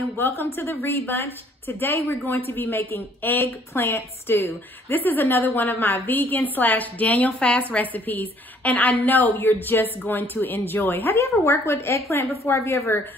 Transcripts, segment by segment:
and welcome to the Reed Bunch. Today we're going to be making eggplant stew. This is another one of my vegan / Daniel fast recipes, and I know you're just going to enjoy. Have you ever worked with eggplant before? Have you ever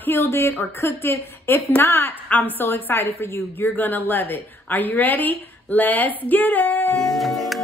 peeled it or cooked it? If not, I'm so excited for you. You're gonna love it. Are you ready? Let's get it!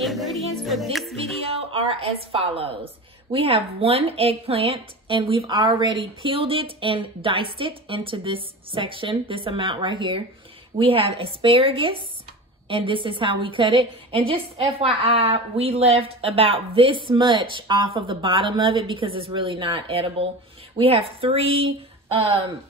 Ingredients for this video are as follows. We have 1 eggplant, and we've already peeled it and diced it into this section, this amount right here. We have asparagus, and this is how we cut it. And just FYI, we left about this much off of the bottom of it because it's really not edible. We have 3 cut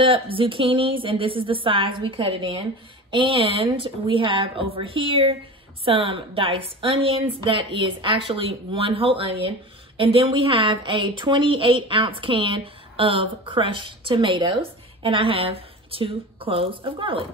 up zucchinis, and this is the size we cut it in. And we have over here some diced onions. That is actually 1 whole onion. And then we have a 28-ounce can of crushed tomatoes. And I have 2 cloves of garlic.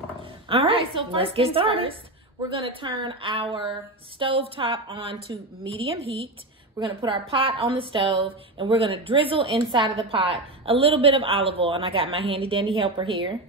All right, so let's get started. We're gonna turn our stove top on to medium heat. We're gonna put our pot on the stove, and we're gonna drizzle inside of the pot a little bit of olive oil. And I got my handy dandy helper here.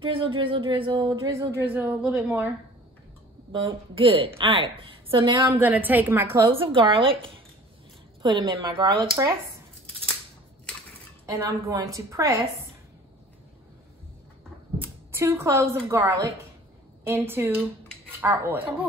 Drizzle, drizzle, drizzle, drizzle, drizzle, a little bit more. Boom, good. All right, so now I'm gonna take my cloves of garlic, put them in my garlic press, and I'm going to press 2 cloves of garlic into our oil.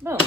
Boom.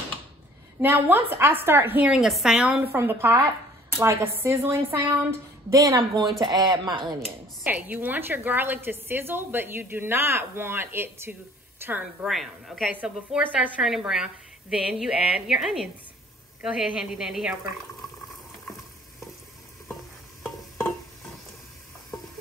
Now, once I start hearing a sound from the pot, like a sizzling sound, then I'm going to add my onions. Okay, you want your garlic to sizzle, but you do not want it to turn brown. Okay, so before it starts turning brown, then you add your onions. Go ahead, handy dandy helper.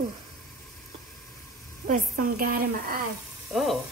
Ooh. There's some got in my eye. Oh.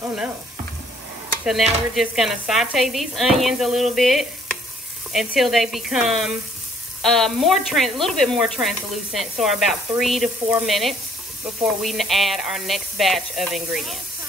Oh no. So now we're just gonna saute these onions a little bit until they become a little bit more translucent. So about 3 to 4 minutes before we add our next batch of ingredients.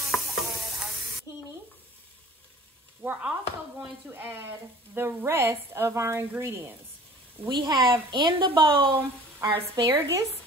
We're also going to add the rest of our ingredients. We have in the bowl our asparagus.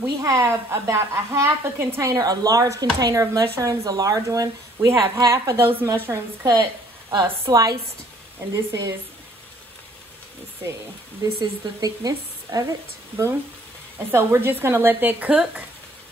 We have about a container, a large container of mushrooms, a large one. We have half of those mushrooms cut, sliced, and this is, let's see, this is the thickness of it. Boom. And so we're just gonna let that cook.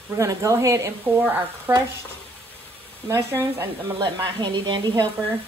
We're gonna go ahead and pour our crushed mushrooms. I'm gonna let my handy dandy helper,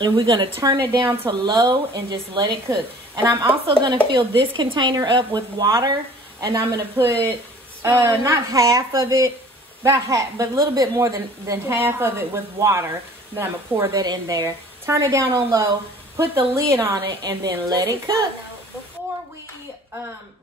and we're gonna turn it down to low and just let it cook. And I'm also gonna fill this container up with water, and I'm gonna put not half of it, about half, but a little bit more than half of it with water. Then I'm gonna pour that in there, turn it down on low, put the lid on it, and then let it cook. Before we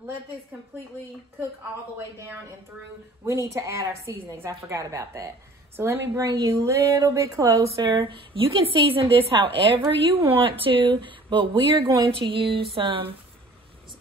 let this completely cook all the way down and through, we need to add our seasonings. I forgot about that. So let me bring you a little bit closer. You can season this however you want to, but we're going to use some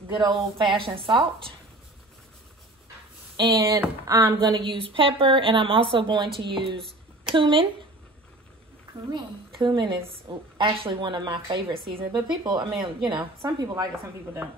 good old-fashioned salt. And I'm going to use pepper, and I'm also going to use cumin. Cumin is actually one of my favorite seasonings, but people, I mean, you know, some people like it, some people don't.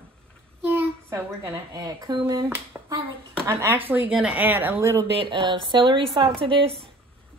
Yeah. So we're gonna add cumin. I like it. I'm actually gonna add a little bit of celery salt to this.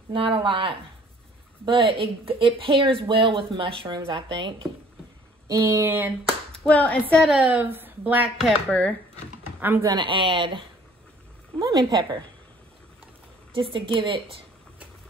Not a lot, but it pairs well with mushrooms, I think. And, well, instead of black pepper, I'm gonna add lemon pepper, just to give it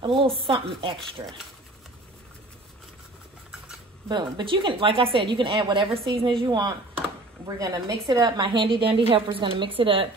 a little something extra. Boom. But you can, like I said, you can add whatever seasonings you want. We're gonna mix it up. My handy dandy helper is gonna mix it up.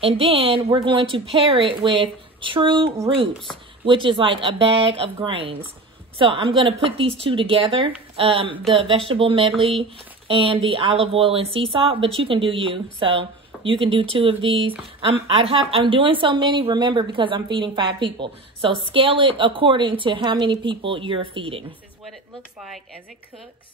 And then we're going to pair it with True Roots, which is like a bag of grains. So I'm gonna put these 2 together, the vegetable medley and the olive oil and sea salt, but you can do you. So you can do 2 of these. I'm doing so many, remember, because I'm feeding 5 people. So scale it according to how many people you're feeding. This is what it looks like as it cooks.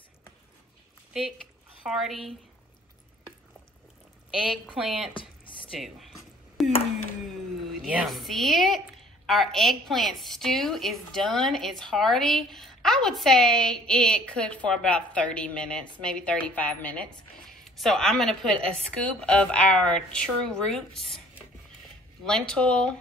Thick, hearty eggplant stew. Ooh, do you see it? Our eggplant stew is done. It's hearty. I would say it cooked for about 30 minutes, maybe 35 minutes. So I'm going to put a scoop of our True Roots lentil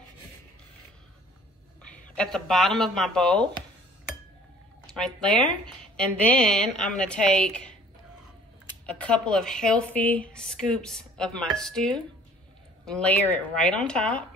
at the bottom of my bowl, right there. And then I'm going to take a couple of healthy scoops of my stew and layer it right on top.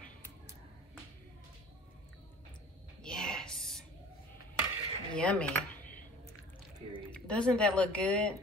Yes. Yummy. Period. Doesn't that look good?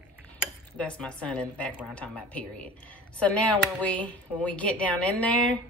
That's my son in the background talking about period. So now when we get down in there,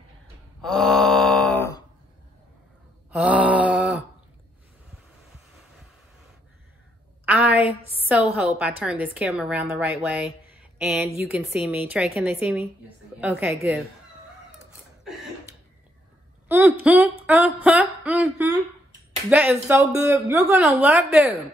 I so hope I turn this camera around the right way and you can see me. Trey, can they see me? Yes, they can. Okay, good. That is so good. You're gonna love this.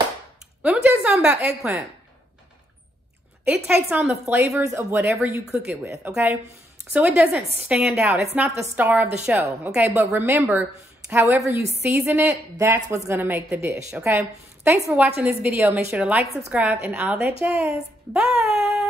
Let me tell you something about eggplant. It takes on the flavors of whatever you cook it with, okay? So it doesn't stand out. It's not the star of the show, okay? But remember, however you season it, that's what's gonna make the dish, okay? Thanks for watching this video. Make sure to like, subscribe, and all that jazz. Bye.